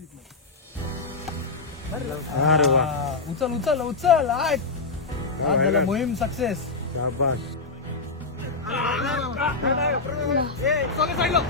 अरे वाह, उचल उचल उचल आठ. झालं मोहीम सक्सेस.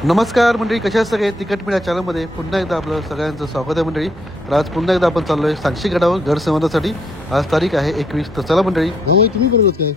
नमस्कार मंडळी, कशा सगळे तिकट मीडिया चॅनलमध्ये पुन्हा एकदा आपलं सगळ्यांचं स्वागत आहे मंडळी. तर आज पुन्हा एकदा आपण चाललोय सांक्षी गडावर घर संवर्धनासाठी. आज तारीख आहे 21. तर चला मंडळी. हो तुम्ही बोलत काय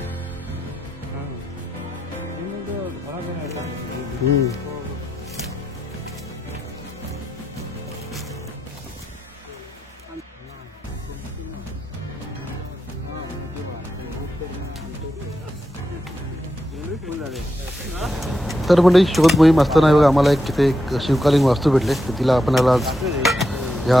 तर मंडळी शोध मोहीम असताना बघा आम्हाला तिथे एक शिवकालीन वास्तू भेटले. तर तिला आपल्याला आज या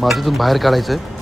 मातीतून बाहेर काढायचं आहे.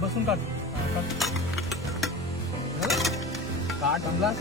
बसून काढ काढ अंगलास.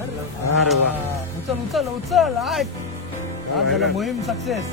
अरे वाह, उचल उचल उचल आठ. झालं मोहीम सक्सेस.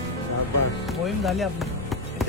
मोहीम झाली आपली.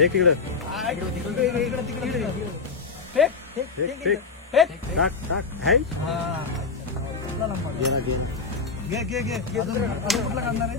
एक तिकडे तिकडे तिकडे फेक फेक फेक फेक टाक टाक आहे. घे घे घे. अजून कुठला काढणार आहे?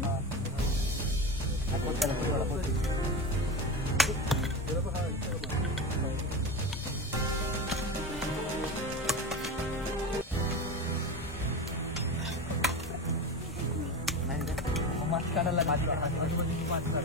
माती काढायला आजूबाजूची माती काढ.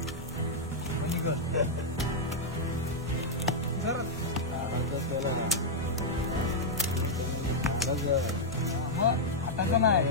हाताचा नाही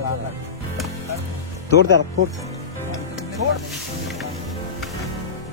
तोड त्याला तोड. सोड.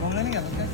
बोंगला नाही घालत काय?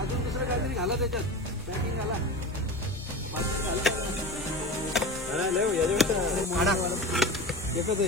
अजून दुसरं काहीतरी घाला त्याच्यात. पॅकिंग घाला. एकच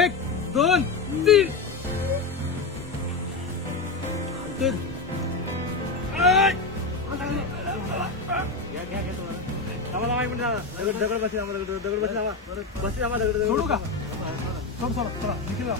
एक दोन तीन. दगड बसले आम्हाला, दगड बसले आम्हाला, बसले आम्हाला दगड. सोडू का? सोड सोड चला निखिल राव.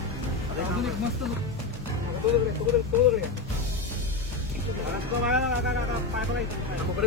अजून एक मस्त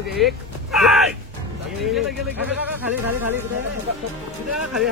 एक खाली खाली खाली खाली हा खाली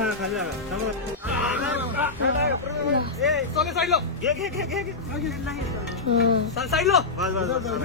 साईडला साईडला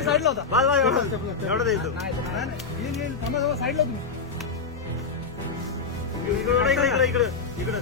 साईडला होता. एवढं द्यायचं. येईल थांबा साईडला तुम्ही. इकडे इकडे इकडे.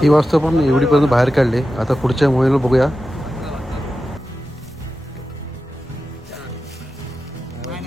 ही वास्तू पण एवढीपर्यंत बाहेर काढले. आता पुढच्या मोहिमेला बघूया.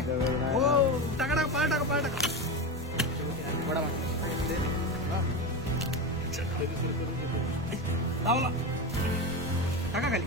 हो टाका टाका पाय टाका पाय टाका लावला टाका खाली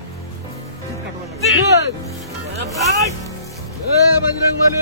जय बजरंगबली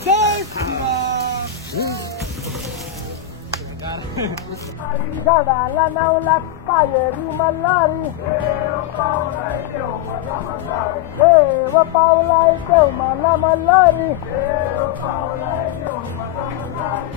जय झाडाला नावला पायरी मल्हारी देव पावलाय देव मला मल्हारी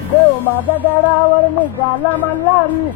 देव माझ्या गडावर निघाला मल्हारी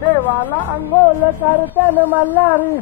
देवाला अंघोल करत्यान मल्हारी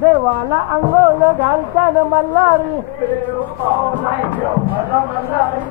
देवाला अंघोल घालत्यान मल्हारी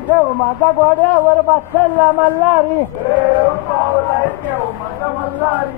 देव माझ्या घोड्यावर बसला मल्हारी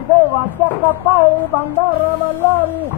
देवाच्या कपाळी भंडारा मल्हारी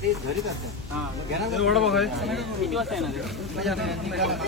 वडा बघाय किती वाजता येणार